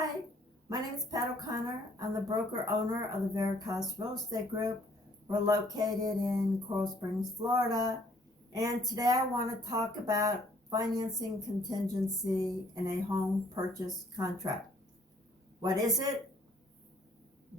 Hi, my name is Pat O'Connor. I'm the broker owner of the Veritas Real Estate Group. We're located in Coral Springs, Florida. And today I want to talk about financing contingency in a home purchase contract. What is it?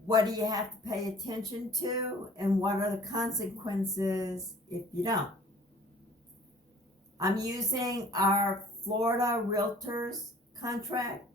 What do you have to pay attention to? And what are the consequences if you don't? I'm using our Florida Realtor's contract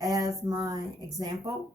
as my example.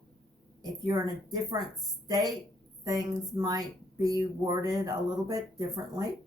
If you're in a different state, things might be worded a little bit differently.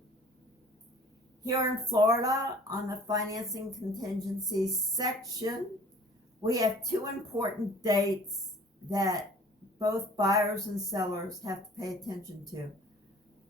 Here in Florida, on the financing contingency section, we have two important dates that both buyers and sellers have to pay attention to.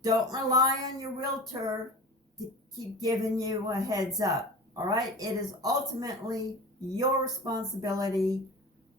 Don't rely on your realtor to keep giving you a heads up, all right? It is ultimately your responsibility.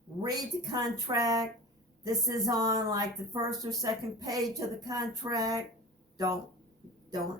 Read the contract. This is on like the first or second page of the contract. Don't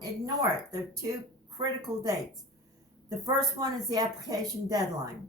ignore it. There are two critical dates. The first one is the application deadline.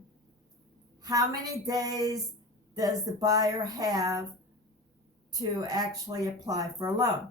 How many days does the buyer have to actually apply for a loan?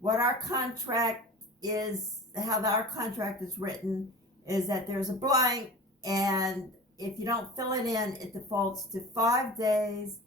What our contract is, how our contract is written, is that there's a blank, and if you don't fill it in, it defaults to 5 days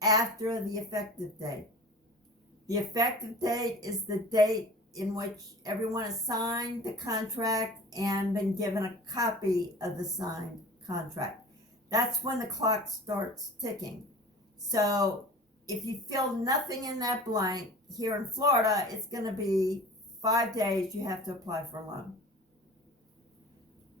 after the effective date. The effective date is the date in which everyone has signed the contract and been given a copy of the signed contract. That's when the clock starts ticking. So if you fill nothing in that blank, here in Florida, it's going to be 5 days you have to apply for a loan.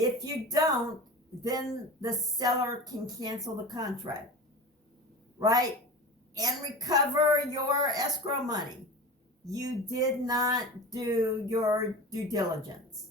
If you don't, then the seller can cancel the contract, right? And recover your escrow money. You did not do your due diligence.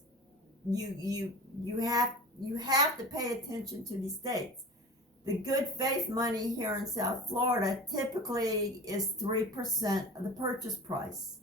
You have to pay attention to these dates. The good faith money here in South Florida typically is 3% of the purchase price.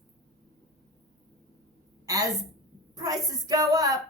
As prices go up,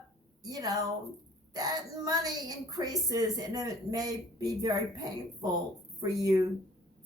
that money increases, and it may be very painful for you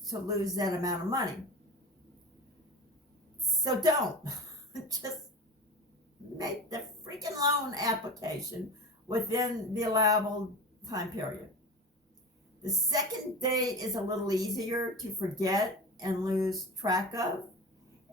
to lose that amount of money. So don't. Just make the freaking loan application within the allowable time period. The second date is a little easier to forget and lose track of,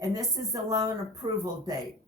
and this is the loan approval date,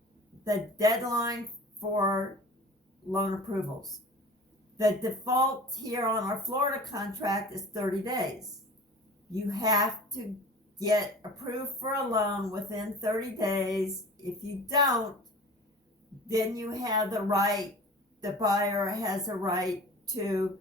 the deadline for loan approvals. The default here on our Florida contract is 30 days. You have to get approved for a loan within 30 days. If you don't, then you have the right, the buyer has a right to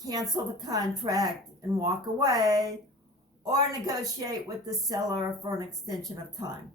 cancel the contract and walk away, or negotiate with the seller for an extension of time.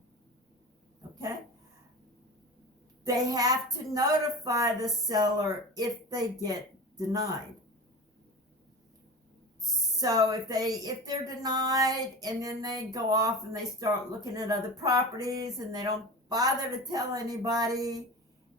Okay? They have to notify the seller if they get denied. So if they're denied and then they go off and they start looking at other properties and they don't bother to tell anybody,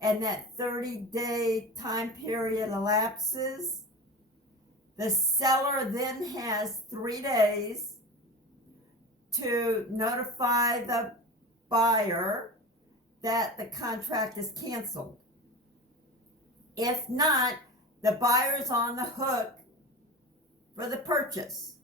and that 30-day time period elapses, the seller then has 3 days to notify the buyer that the contract is canceled. If not, the buyer's on the hook for the purchase.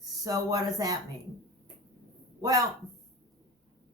So what does that mean? Well,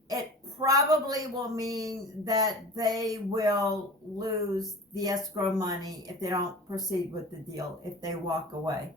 it probably will mean that they will lose the escrow money if they don't proceed with the deal, if they walk away.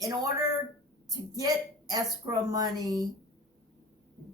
In order to get escrow money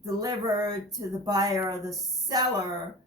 delivered to the buyer or the seller,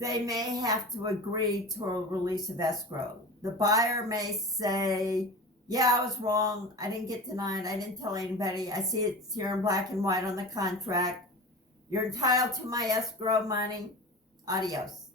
they may have to agree to a release of escrow. The buyer may say, yeah, I was wrong. I didn't get denied. I didn't tell anybody. I see it's here in black and white on the contract. You're entitled to my escrow money. Adios.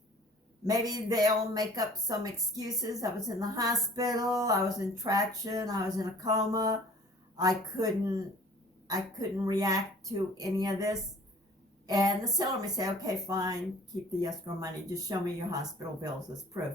Maybe they'll make up some excuses. I was in the hospital. I was in traction. I was in a coma. I couldn't react to any of this. And the seller may say, okay, fine, keep the escrow money. Just show me your hospital bills as proof.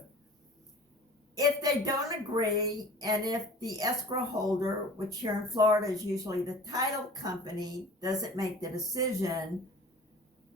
If they don't agree, and if the escrow holder, which here in Florida is usually the title company, doesn't make the decision,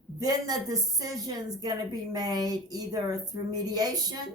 then the decision's going to be made either through mediation,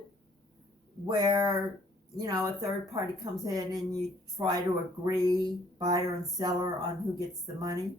where a third party comes in and you try to agree, buyer and seller, on who gets the money.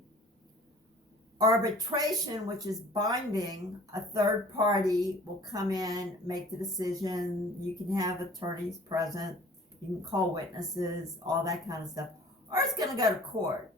Arbitration, which is binding, a third party will come in, make the decision. You can have attorneys present, you can call witnesses, all that kind of stuff. Or it's going to go to court,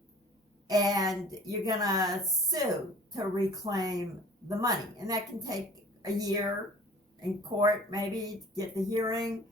and you're going to sue to reclaim the money. And that can take a year in court, maybe, to get the hearing.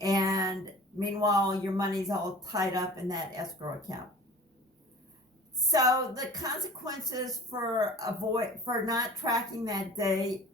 And meanwhile, your money's all tied up in that escrow account. So the consequences for not tracking that date,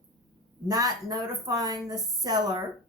not notifying the seller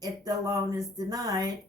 if the loan is denied,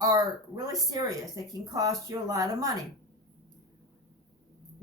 are really serious. It can cost you a lot of money.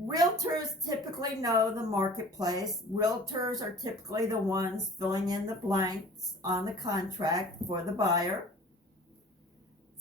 Realtors typically know the marketplace. Realtors are typically the ones filling in the blanks on the contract for the buyer.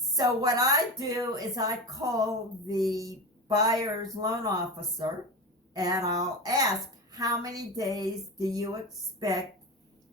So what I do is I call the buyer's loan officer, and I'll ask, how many days do you expect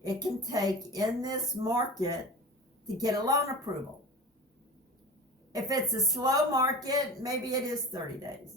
it can take in this market to get a loan approval? If it's a slow market, maybe it is 30 days.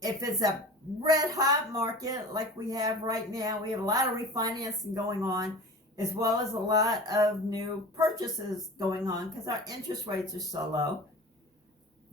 If it's a red hot market like we have right now, we have a lot of refinancing going on, as well as a lot of new purchases going on because our interest rates are so low,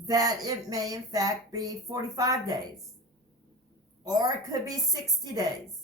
that it may in fact be 45 days, or it could be 60 days.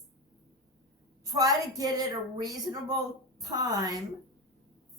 Try to get it a reasonable time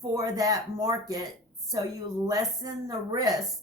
for that market so you lessen the risk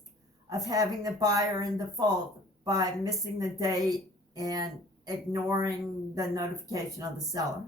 of having the buyer in default by missing the date and ignoring the notification of the seller.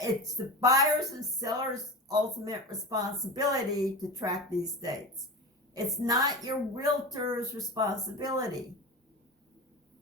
It's the buyers and sellers' ultimate responsibility to track these dates. It's not your realtor's responsibility.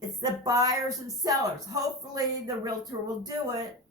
It's the buyers and sellers. Hopefully the realtor will do it,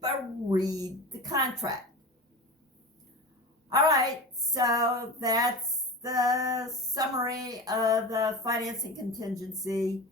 but read the contract. All right, so that's the summary of the financing contingency.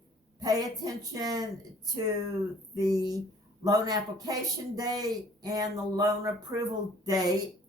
Pay attention to the loan application date and the loan approval date,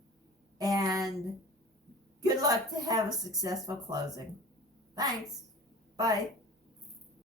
and good luck to have a successful closing. Thanks. Bye.